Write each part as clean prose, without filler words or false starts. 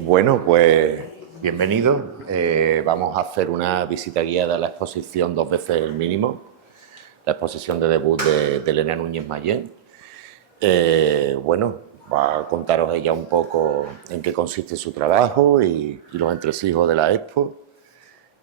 Bueno, pues bienvenido. Vamos a hacer una visita guiada a la exposición Dos veces el mínimo, la exposición de debut de Elena Núñez Mayén. Bueno, va a contaros ella un poco en qué consiste su trabajo y los entresijos de la expo.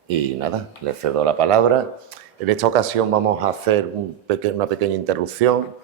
Y nada, le cedo la palabra. En esta ocasión vamos a hacer una pequeña interrupción.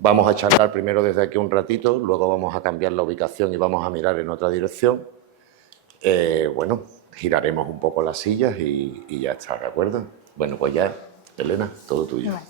Vamos a charlar primero desde aquí un ratito, luego vamos a cambiar la ubicación y vamos a mirar en otra dirección. Bueno, giraremos un poco las sillas y ya está, ¿de acuerdo? Bueno, pues ya, Elena, todo tuyo. Vale.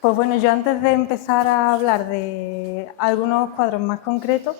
Pues bueno, yo antes de empezar a hablar de algunos cuadros más concretos,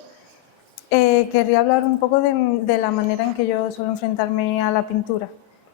querría hablar un poco de la manera en que yo suelo enfrentarme a la pintura,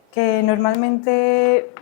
que normalmente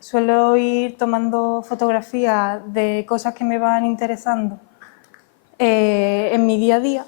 suelo ir tomando fotografías de cosas que me van interesando en mi día a día,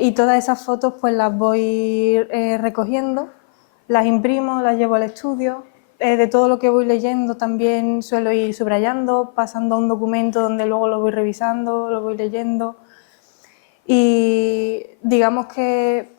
y todas esas fotos pues las voy recogiendo, las imprimo, las llevo al estudio. De todo lo que voy leyendo también suelo ir subrayando, pasando a un documento donde luego lo voy revisando, lo voy leyendo. Y digamos que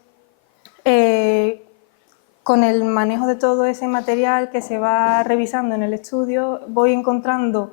con el manejo de todo ese material que se va revisando en el estudio, voy encontrando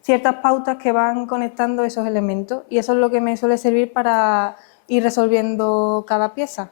ciertas pautas que van conectando esos elementos, y eso es lo que me suele servir para ir resolviendo cada pieza.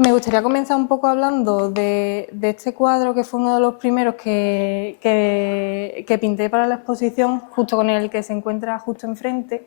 Me gustaría comenzar un poco hablando de este cuadro, que fue uno de los primeros que pinté para la exposición, justo con el que se encuentra justo enfrente.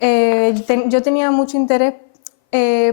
Yo tenía mucho interés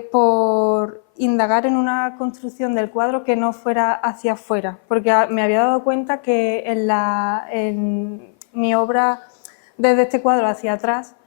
por indagar en una construcción del cuadro que no fuera hacia afuera, porque me había dado cuenta que en mi obra, desde este cuadro hacia atrás,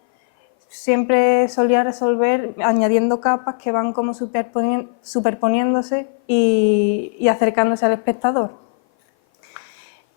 siempre solía resolver añadiendo capas que van como superponiéndose y acercándose al espectador.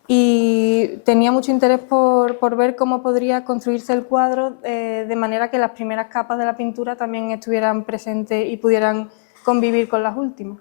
Y tenía mucho interés por ver cómo podría construirse el cuadro de manera que las primeras capas de la pintura también estuvieran presentes y pudieran convivir con las últimas.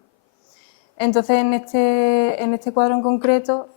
Entonces, en este cuadro en concreto,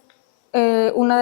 una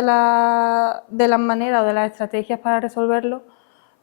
de las maneras o de las estrategias para resolverlo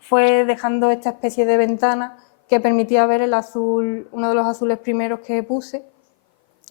fue dejando esta especie de ventana que permitía ver el azul, uno de los azules primeros que puse,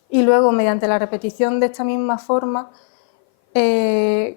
y luego, mediante la repetición de esta misma forma,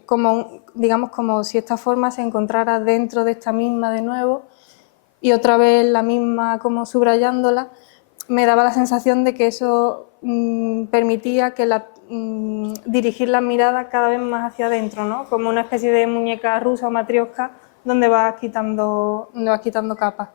como si esta forma se encontrara dentro de esta misma de nuevo, y otra vez la misma como subrayándola, me daba la sensación de que eso permitía que dirigir la mirada cada vez más hacia adentro, ¿no? Como una especie de muñeca rusa o matrioska donde vas quitando capas.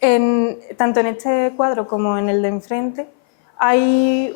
Tanto en este cuadro como en el de enfrente hay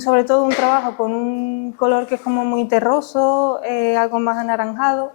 sobre todo un trabajo con un color que es como muy terroso, algo más anaranjado,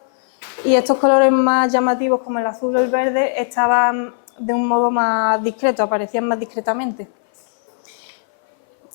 y estos colores más llamativos como el azul o el verde estaban de un modo más discreto, aparecían más discretamente.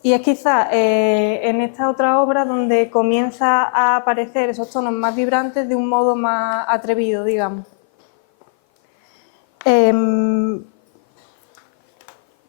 Y es quizás en esta otra obra donde comienza a aparecer esos tonos más vibrantes de un modo más atrevido, digamos.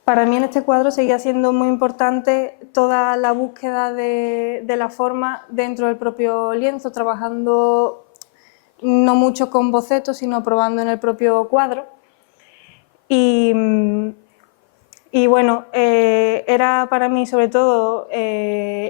Para mí en este cuadro seguía siendo muy importante toda la búsqueda de la forma dentro del propio lienzo, trabajando no mucho con bocetos, sino probando en el propio cuadro. Y bueno, era para mí sobre todo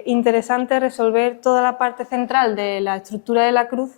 interesante resolver toda la parte central de la estructura de la cruz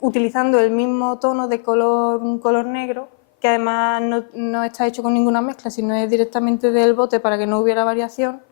utilizando el mismo tono de un color negro, que además no está hecho con ninguna mezcla, sino es directamente del bote para que no hubiera variación,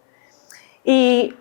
y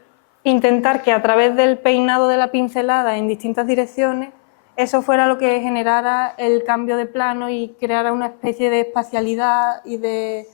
intentar que a través del peinado de la pincelada en distintas direcciones eso fuera lo que generara el cambio de plano y creara una especie de espacialidad y de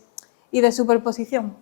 superposición.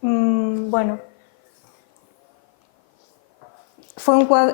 Bueno,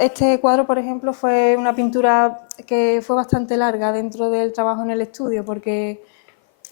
este cuadro, por ejemplo, fue una pintura que fue bastante larga dentro del trabajo en el estudio, porque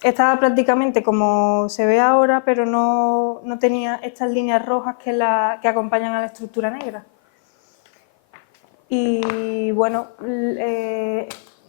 estaba prácticamente como se ve ahora, pero no tenía estas líneas rojas que acompañan a la estructura negra. Y bueno,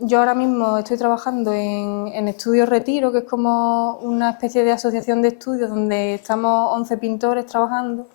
yo ahora mismo estoy trabajando en Estudio Retiro, que es como una especie de asociación de estudios donde estamos 11 pintores trabajando.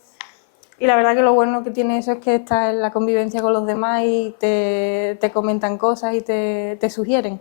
Y la verdad que lo bueno que tiene eso es que estás en la convivencia con los demás y te comentan cosas y te sugieren.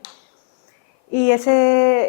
Y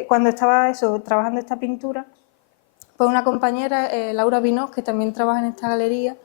cuando estaba trabajando esta pintura, pues una compañera, Laura Vinós, que también trabaja en esta galería,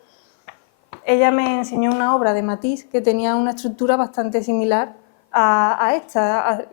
ella me enseñó una obra de Matisse que tenía una estructura bastante similar a esta.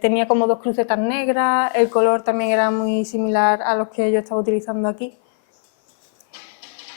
Tenía como 2 crucetas negras, el color también era muy similar a los que yo estaba utilizando aquí.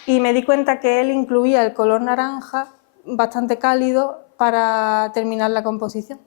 Y me di cuenta que él incluía el color naranja bastante cálido para terminar la composición.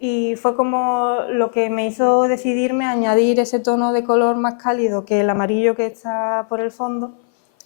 Y fue como lo que me hizo decidirme a añadir ese tono de color más cálido que el amarillo que está por el fondo,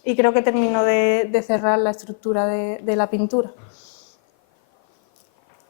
y creo que terminó de cerrar la estructura de la pintura.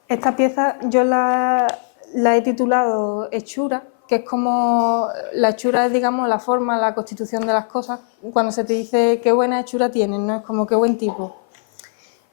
Esta pieza yo la he titulado Hechura, que es como, la hechura es, digamos, la forma, la constitución de las cosas. Cuando se te dice qué buena hechura tienes, ¿no? Es como qué buen tipo.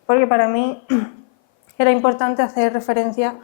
Porque para mí era importante hacer referencia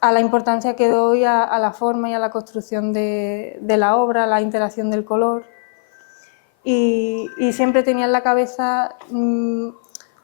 a la importancia que doy a la forma y a la construcción de la obra, a la interacción del color. Y siempre tenía en la cabeza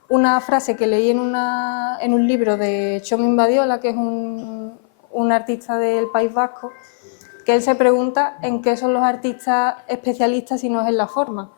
una frase que leí en un libro de Txomin Badiola, que es un artista del País Vasco, que él se pregunta en qué son los artistas especialistas si no es en la forma.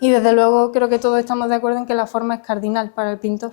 Y desde luego creo que todos estamos de acuerdo en que la forma es cardinal para el pintor.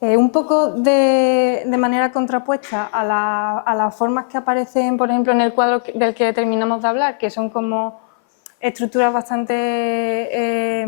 Un poco de manera contrapuesta a las formas que aparecen, por ejemplo, en el cuadro del que terminamos de hablar, que son como estructuras bastante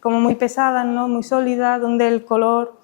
como muy pesadas, ¿no? Muy sólidas, donde el color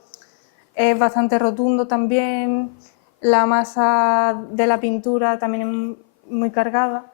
es bastante rotundo también, la masa de la pintura también es muy cargada.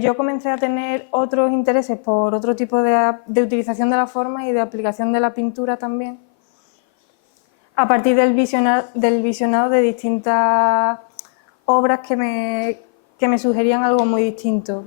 Yo comencé a tener otros intereses por otro tipo de utilización de la forma y de aplicación de la pintura también, a partir del visionado de distintas obras que me sugerían algo muy distinto.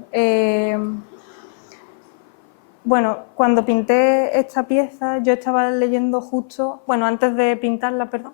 Bueno, cuando pinté esta pieza, yo estaba leyendo antes de pintarla, perdón,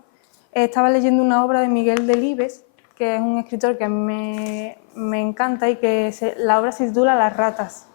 estaba leyendo una obra de Miguel Delibes, que es un escritor que a mí me encanta, y que la obra se titula Las ratas.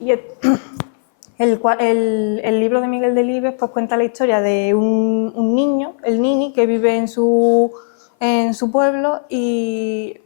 Y el libro de Miguel Delibes pues cuenta la historia de un niño, el Nini, que vive en su pueblo, y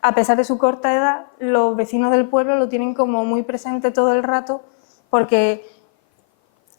a pesar de su corta edad, los vecinos del pueblo lo tienen como muy presente todo el rato, porque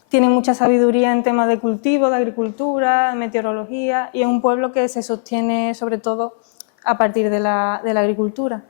tiene mucha sabiduría en temas de cultivo, de agricultura, de meteorología, y es un pueblo que se sostiene sobre todo a partir de la agricultura.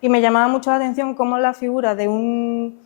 Y me llamaba mucho la atención cómo la figura de un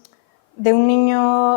niño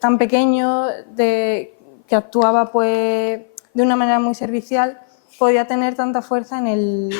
tan pequeño, que actuaba pues de una manera muy servicial, podía tener tanta fuerza en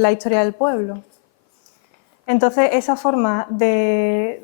la historia del pueblo. Entonces, esa forma de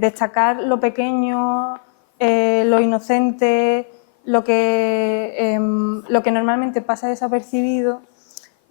destacar lo pequeño, lo inocente, lo que normalmente pasa desapercibido,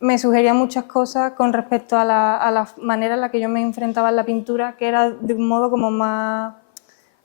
me sugería muchas cosas con respecto a la manera en la que yo me enfrentaba en la pintura, que era de un modo como más,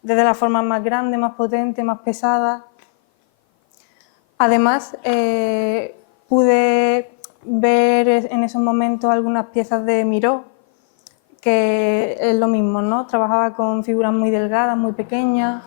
desde la forma más grande, más potente, más pesada. Además, pude ver en esos momentos algunas piezas de Miró, que es lo mismo, ¿no? Trabajaba con figuras muy delgadas, muy pequeñas,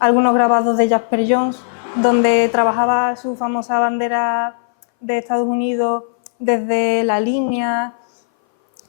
algunos grabados de Jasper Johns, donde trabajaba su famosa bandera de Estados Unidos desde la línea,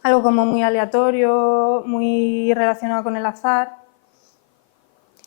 algo como muy aleatorio, muy relacionado con el azar.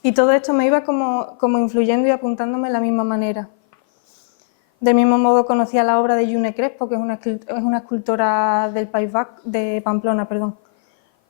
Y todo esto me iba como influyendo y apuntándome de la misma manera. Del mismo modo conocía la obra de June Crespo, que es una escultora del País Vasco, de Pamplona, perdón,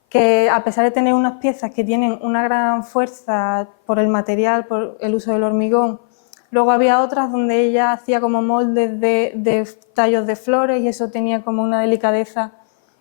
que a pesar de tener unas piezas que tienen una gran fuerza por el material, por el uso del hormigón, luego había otras donde ella hacía como moldes de tallos de flores, y eso tenía como una delicadeza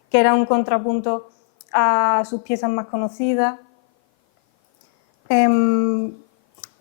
que era un contrapunto a sus piezas más conocidas.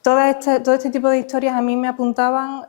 Todo este tipo de historias a mí me apuntaban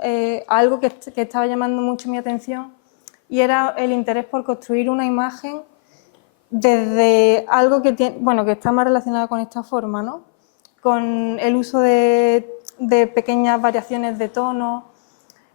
a algo que estaba llamando mucho mi atención, y era el interés por construir una imagen desde algo que está más relacionado con esta forma, ¿no? Con el uso de pequeñas variaciones de tono,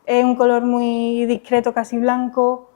un color muy discreto, casi blanco,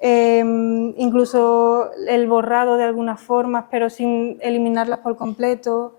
incluso el borrado de algunas formas, pero sin eliminarlas por completo.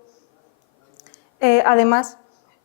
Además,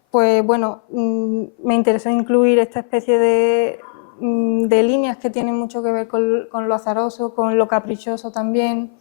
pues bueno, me interesó incluir esta especie de líneas que tienen mucho que ver con lo azaroso, con lo caprichoso también,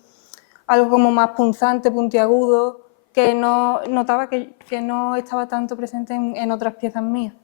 algo como más punzante, puntiagudo, que no notaba que no estaba tanto presente en otras piezas mías.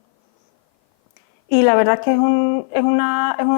Y la verdad es que es uno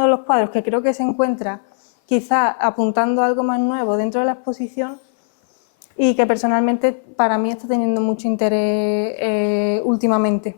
de los cuadros que creo que se encuentra quizá apuntando a algo más nuevo dentro de la exposición y que personalmente para mí está teniendo mucho interés últimamente.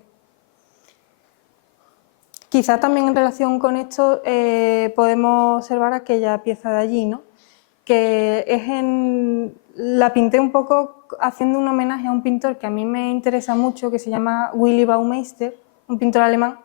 Quizá también en relación con esto podemos observar aquella pieza de allí, ¿no? Que la pinté un poco haciendo un homenaje a un pintor que a mí me interesa mucho, que se llama Willy Baumeister, un pintor alemán,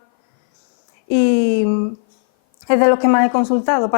y es de los que más he consultado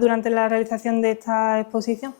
durante la realización de esta exposición.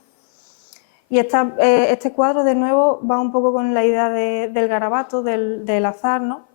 Y este cuadro, de nuevo, va un poco con la idea del garabato, del azar, ¿no?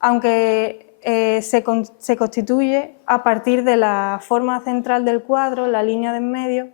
Aunque se constituye a partir de la forma central del cuadro, la línea de en medio,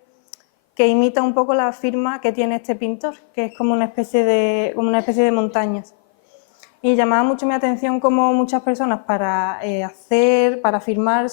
que imita un poco la firma que tiene este pintor, que es como una especie de montañas. Y llamaba mucho mi atención cómo muchas personas para firmar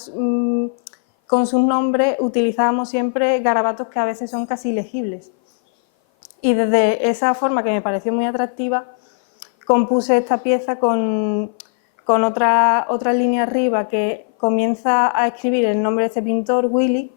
con sus nombres utilizábamos siempre garabatos que a veces son casi ilegibles. Y desde esa forma, que me pareció muy atractiva, compuse esta pieza con otra línea arriba que comienza a escribir el nombre de este pintor, Willy,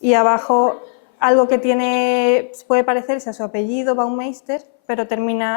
y abajo algo que puede parecerse a su apellido, Baumeister, pero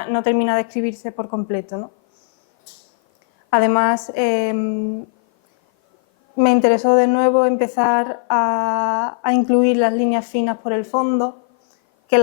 no termina de escribirse por completo, ¿no? Además, me interesó de nuevo empezar a incluir las líneas finas por el fondo, que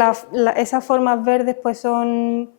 esas formas verdes pues son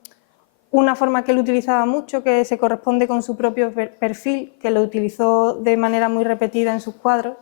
una forma que él utilizaba mucho, que se corresponde con su propio perfil, que lo utilizó de manera muy repetida en sus cuadros.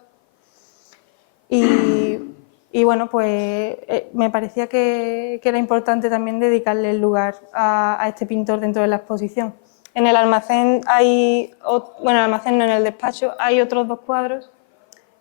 Y bueno, pues me parecía que era importante también dedicarle el lugar a este pintor dentro de la exposición. En el almacén en el despacho hay otros dos cuadros,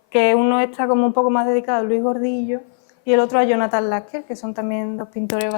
que uno está como un poco más dedicado a Luis Gordillo y el otro a Jonathan Lasker, que son también dos pintores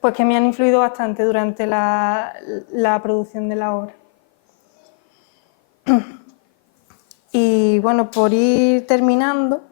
pues que me han influido bastante durante la producción de la obra. Y bueno, por ir terminando,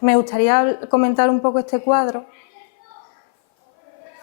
me gustaría comentar un poco este cuadro,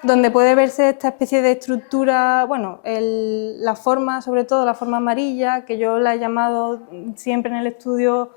donde puede verse esta especie de estructura, bueno, la forma, sobre todo la forma amarilla, que yo la he llamado siempre en el estudio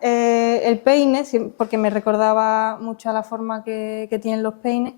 el peine, porque me recordaba mucho a la forma que tienen los peines,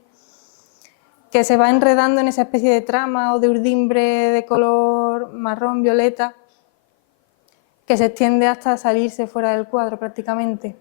que se va enredando en esa especie de trama o de urdimbre de color marrón, violeta, que se extiende hasta salirse fuera del cuadro prácticamente.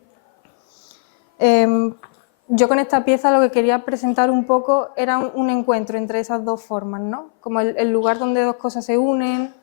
Yo con esta pieza lo que quería presentar un poco era un encuentro entre esas dos formas, ¿no? Como el lugar donde dos cosas se unen,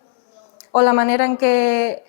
o la manera en que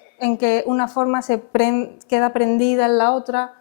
una forma queda prendida en la otra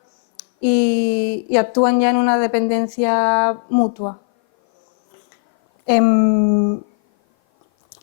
y actúan ya en una dependencia mutua.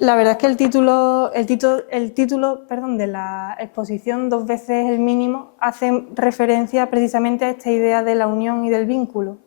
La verdad es que el título de la exposición, Dos veces el mínimo, hace referencia precisamente a esta idea de la unión y del vínculo.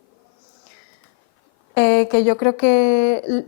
Que yo creo que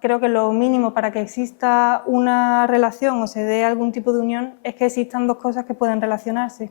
creo que lo mínimo para que exista una relación o se dé algún tipo de unión es que existan dos cosas que pueden relacionarse.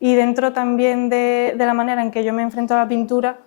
Y dentro también de la manera en que yo me enfrento a la pintura,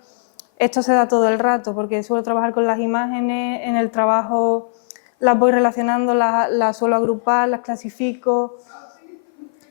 esto se da todo el rato, porque suelo trabajar con las imágenes, en el trabajo las voy relacionando, las suelo agrupar, las clasifico.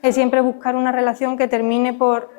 Es siempre buscar una relación que termine por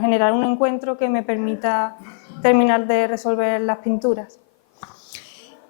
generar un encuentro que me permita terminar de resolver las pinturas.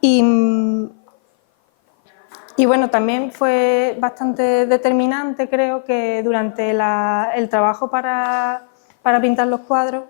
Y bueno, también fue bastante determinante, creo, que durante el trabajo para pintar los cuadros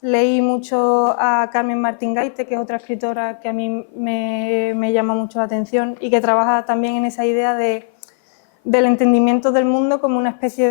leí mucho a Carmen Martín Gaite, que es otra escritora que a mí me llama mucho la atención y que trabaja también en esa idea del entendimiento del mundo como una especie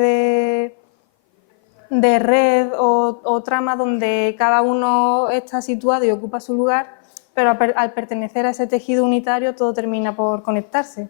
de red o trama donde cada uno está situado y ocupa su lugar, pero al pertenecer a ese tejido unitario todo termina por conectarse.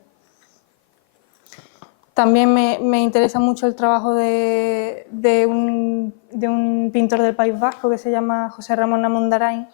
También me interesa mucho el trabajo de un pintor del País Vasco que se llama José Ramón Amondarain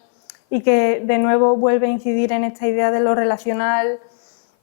y que de nuevo vuelve a incidir en esta idea de lo relacional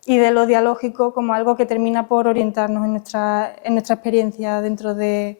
y de lo dialógico como algo que termina por orientarnos en nuestra experiencia dentro del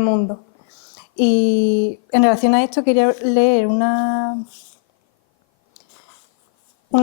mundo. Y en relación a esto quería leer una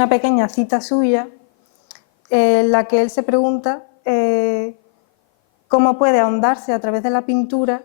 pequeña cita suya en la que él se pregunta cómo puede ahondarse a través de la pintura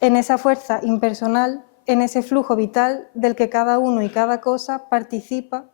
en esa fuerza impersonal, en ese flujo vital del que cada uno y cada cosa participa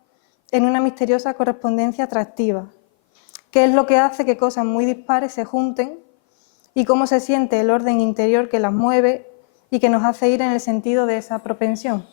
en una misteriosa correspondencia atractiva. ¿Qué es lo que hace que cosas muy dispares se junten y cómo se siente el orden interior que las mueve y que nos hace ir en el sentido de esa propensión?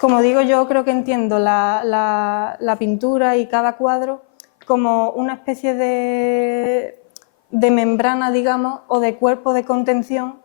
Como digo, yo creo que entiendo la pintura y cada cuadro como una especie de membrana, digamos, o de cuerpo de contención,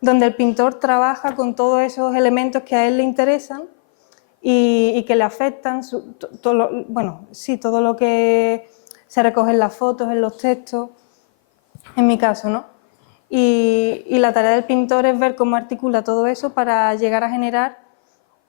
donde el pintor trabaja con todos esos elementos que a él le interesan y que le afectan, todo lo que se recoge en las fotos, en los textos, en mi caso, ¿no? Y la tarea del pintor es ver cómo articula todo eso para llegar a generar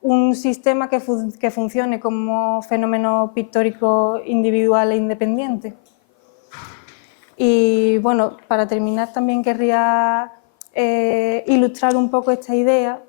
un sistema que funcione como fenómeno pictórico individual e independiente. Y bueno, para terminar también querría ilustrar un poco esta idea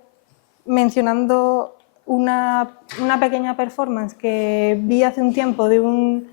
mencionando una pequeña performance que vi hace un tiempo de un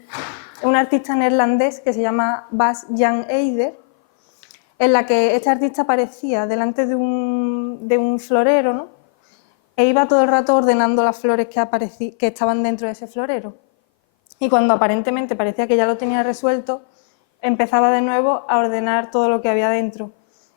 artista neerlandés que se llama Bas Jan Eyder, en la que este artista aparecía delante de un florero, ¿no? E iba todo el rato ordenando las flores que estaban dentro de ese florero. Y cuando aparentemente parecía que ya lo tenía resuelto, empezaba de nuevo a ordenar todo lo que había dentro.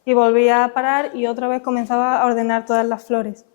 Y volvía a parar y otra vez comenzaba a ordenar todas las flores.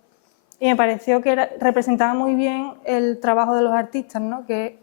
Y me pareció que representaba muy bien el trabajo de los artistas, ¿no? Que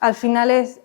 al final es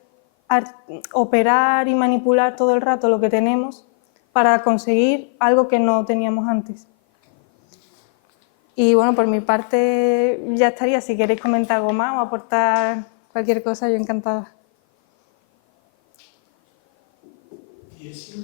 operar y manipular todo el rato lo que tenemos para conseguir algo que no teníamos antes. Y bueno, por mi parte ya estaría. Si queréis comentar algo más o aportar cualquier cosa, yo encantada. ¿Y eso?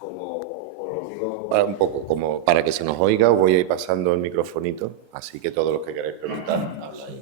Os lo digo un poco, como para que se nos oiga, os voy a ir pasando el microfonito, así que todos los que queráis preguntar, habláis.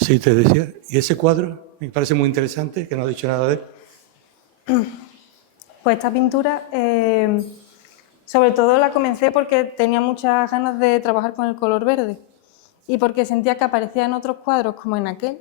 Sí, te decía, y ese cuadro me parece muy interesante, que no ha dicho nada de él. Pues esta pintura, sobre todo la comencé porque tenía muchas ganas de trabajar con el color verde y porque sentía que aparecía en otros cuadros como en aquel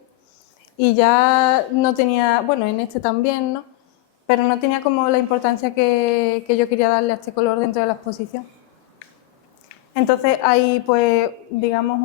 y ya no tenía, bueno, en este también, ¿no? Pero no tenía como la importancia que yo quería darle a este color dentro de la exposición. Entonces hay, pues, digamos,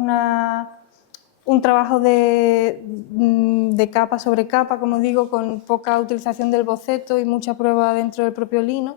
un trabajo de capa sobre capa, como digo, con poca utilización del boceto y mucha prueba dentro del propio lino.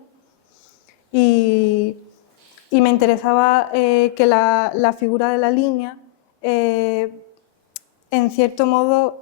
Y me interesaba que la figura de la línea, en cierto modo,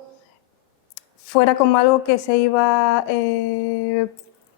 fuera como algo que se iba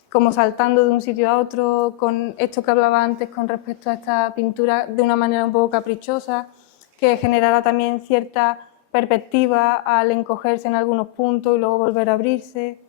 como saltando de un sitio a otro, con esto que hablaba antes con respecto a esta pintura de una manera un poco caprichosa, que generara también cierta perspectiva al encogerse en algunos puntos y luego volver a abrirse,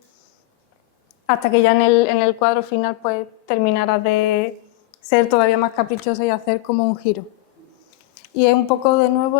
hasta que ya en el cuadro final pues terminara de ser todavía más caprichosa y hacer como un giro. Y es un poco de nuevo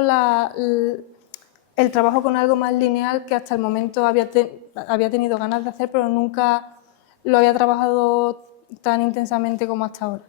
el trabajo con algo más lineal que hasta el momento había tenido ganas de hacer, pero nunca lo había trabajado tan intensamente como hasta ahora.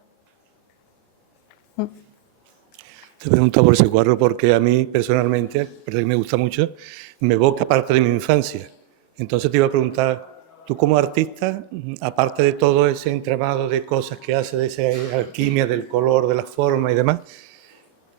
Te pregunto por ese cuadro porque a mí personalmente, porque me gusta mucho, me evoca parte de mi infancia. Entonces te iba a preguntar, tú como artista, aparte de todo ese entramado de cosas que hace, de esa alquimia del color, de la forma y demás,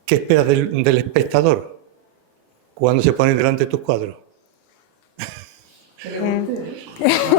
¿qué esperas del espectador cuando se pone delante de tus cuadros?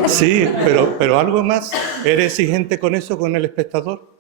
Sí, pero algo más. ¿Eres exigente con eso, con el espectador?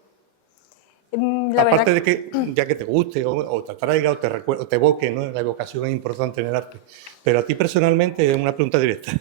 Aparte de que ya que te guste o te atraiga o te evoque, ¿no? La evocación es importante en el arte. Pero a ti personalmente, es una pregunta directa.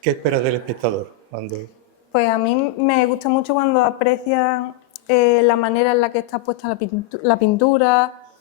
¿Qué esperas del espectador? Pues a mí me gusta mucho cuando aprecian la manera en la que está puesta la pintura,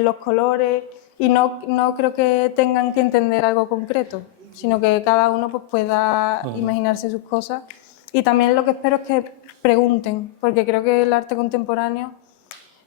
los colores y no creo que tengan que entender algo concreto, sino que cada uno pues, pueda imaginarse sus cosas. Y también lo que espero es que pregunten, porque creo que el arte contemporáneo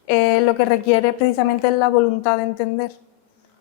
lo que requiere precisamente es la voluntad de entender.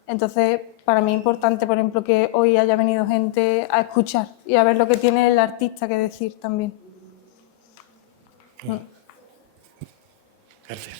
Entonces, para mí es importante, por ejemplo, que hoy haya venido gente a escuchar y a ver lo que tiene el artista que decir también. Gracias.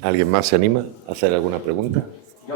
¿Alguien más se anima a hacer alguna pregunta? No,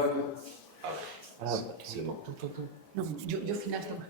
yo final, toma.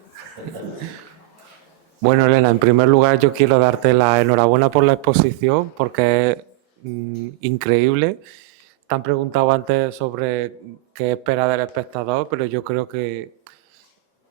Bueno, Elena, en primer lugar yo quiero darte la enhorabuena por la exposición porque es increíble. Te han preguntado antes sobre qué espera del espectador, pero yo creo que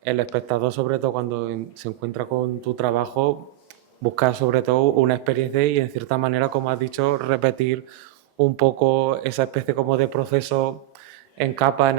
el espectador, sobre todo cuando se encuentra con tu trabajo, busca sobre todo una experiencia y en cierta manera, como has dicho, repetir un poco esa especie como de proceso en capa,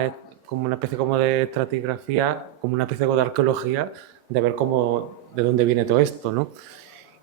como una especie como de estratigrafía, como una especie como de arqueología, de ver cómo, de dónde viene todo esto, ¿no?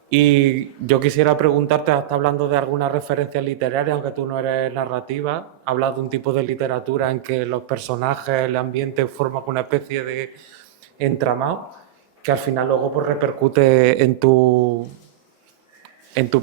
Y yo quisiera preguntarte, hasta hablando de algunas referencias literarias, aunque tú no eres narrativa, hablas de un tipo de literatura en que los personajes, el ambiente forman una especie de entramado que al final luego pues repercute en tu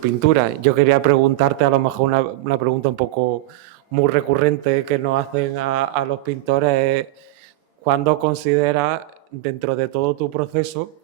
pintura. Yo quería preguntarte a lo mejor una pregunta un poco muy recurrente que nos hacen a los pintores, ¿cuándo consideras dentro de todo tu proceso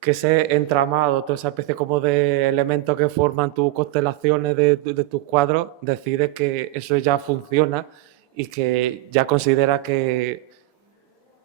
que ese entramado, toda esa especie como de elementos que forman tus constelaciones de tus cuadros, decides que eso ya funciona y que ya consideras que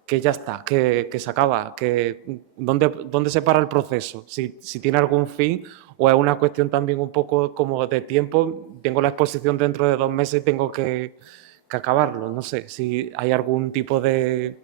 ya está, que se acaba, que ¿dónde se para el proceso? Si tiene algún fin o es una cuestión también un poco como de tiempo, tengo la exposición dentro de 2 meses y tengo que acabarlo. No sé si hay algún tipo de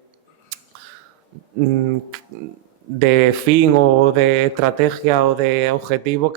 fin o de estrategia o de objetivo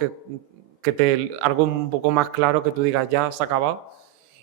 algo un poco más claro que tú digas ya se ha acabado.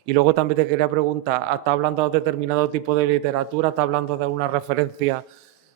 Y luego también te quería preguntar, ¿estás hablando de determinado tipo de literatura? ¿Estás hablando de una referencia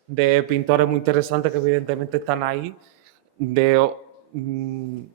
de pintores muy interesantes que evidentemente están ahí?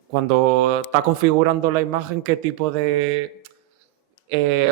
Cuando estás configurando la imagen, ¿qué tipo de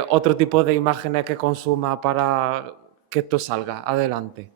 otro tipo de imágenes que consuma para que esto salga adelante?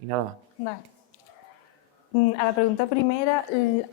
Y nada más. Vale. A la pregunta primera,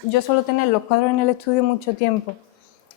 yo suelo tener los cuadros en el estudio mucho tiempo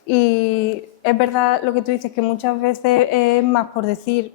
y es verdad lo que tú dices, que muchas veces es más por decir,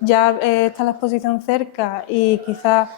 ya está la exposición cerca y quizás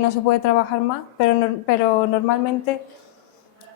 no se puede trabajar más, pero normalmente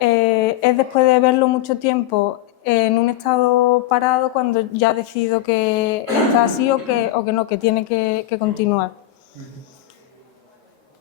es después de verlo mucho tiempo en un estado parado cuando ya decido que está así o que no, que tiene que continuar.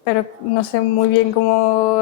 Pero no sé muy bien cómo...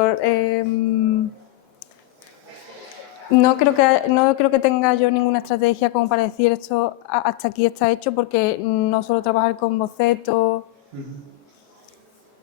no creo que tenga yo ninguna estrategia como para decir esto hasta aquí está hecho, porque no suelo trabajar con bocetos.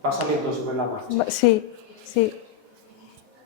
Va saliendo sobre la marcha. Sí, sí.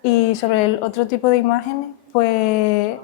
Y sobre el otro tipo de imágenes, pues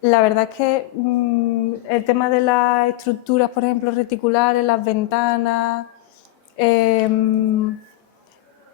la verdad es que el tema de las estructuras, por ejemplo, reticulares, las ventanas,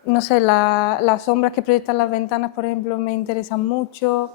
no sé, las sombras que proyectan las ventanas, por ejemplo, me interesan mucho.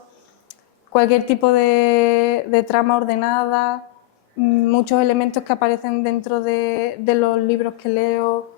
Cualquier tipo de trama ordenada, muchos elementos que aparecen dentro de los libros que leo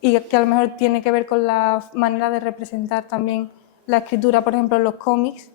y que a lo mejor tiene que ver con la manera de representar también la escritura, por ejemplo, en los cómics.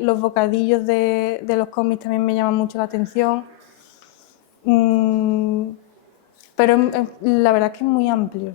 Los bocadillos de los cómics también me llaman mucho la atención. Pero la verdad es que es muy amplio.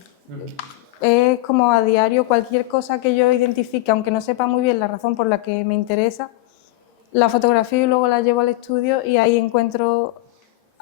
Es como a diario cualquier cosa que yo identifique, aunque no sepa muy bien la razón por la que me interesa, la fotografío y luego la llevo al estudio y ahí encuentro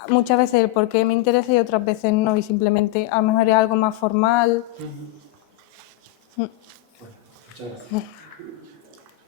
muchas veces el por qué me interesa y otras veces no, y simplemente a lo mejor es algo más formal.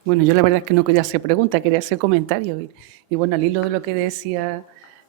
Bueno, yo la verdad es que no quería hacer preguntas, quería hacer comentarios. Y bueno, al hilo de lo que decía,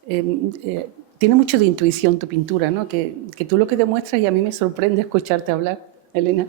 tiene mucho de intuición tu pintura, ¿no? Que tú lo que demuestras, y a mí me sorprende escucharte hablar, Elena,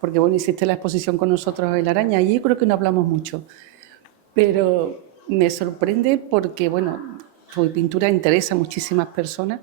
porque bueno, hiciste la exposición con nosotros en La Araña, y yo creo que no hablamos mucho. Pero me sorprende porque, bueno, tu pintura interesa a muchísimas personas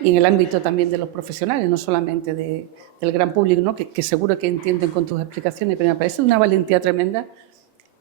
y en el ámbito también de los profesionales, no solamente del gran público, ¿no? que seguro que entienden con tus explicaciones, pero me parece una valentía tremenda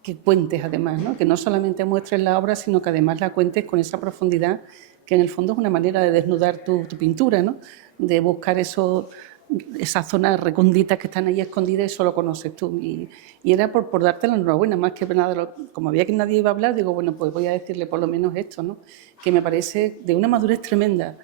que cuentes además, ¿no? Que no solamente muestres la obra, sino que además la cuentes con esa profundidad, que en el fondo es una manera de desnudar tu pintura, ¿no? De buscar esas zonas recónditas que están ahí escondidas y solo conoces tú. Y era por darte la enhorabuena, más que nada, como veía que nadie iba a hablar, digo, bueno, pues voy a decirle por lo menos esto, ¿no? Que me parece de una madurez tremenda.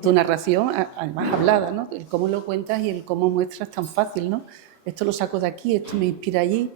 Tu narración, además hablada, ¿no? El cómo lo cuentas y el cómo muestras tan fácil, ¿no? Esto lo saco de aquí, esto me inspira allí,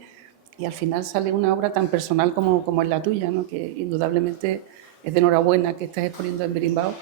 y al final sale una obra tan personal como es la tuya, ¿no? Que indudablemente es de enhorabuena que estés exponiendo en Berimbau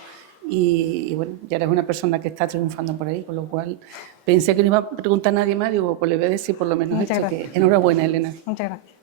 y bueno, ya eres una persona que está triunfando por ahí, con lo cual pensé que no iba a preguntar a nadie más, digo, pues le voy a decir por lo menos Muchas esto, gracias. que enhorabuena, Elena. Muchas gracias.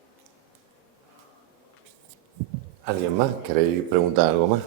¿Alguien más? ¿Queréis preguntar algo más?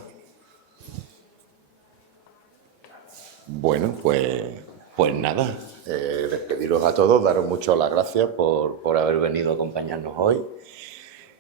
Bueno, pues nada, despediros a todos, daros mucho las gracias por haber venido a acompañarnos hoy.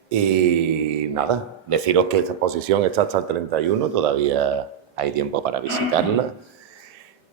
Y nada, deciros que esta exposición está hasta el 31, todavía hay tiempo para visitarla.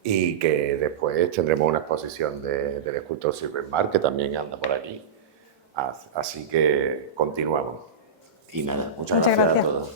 Y que después tendremos una exposición del escultor Silver Mar, que también anda por aquí. Así que continuamos. Y nada, muchas gracias a todos.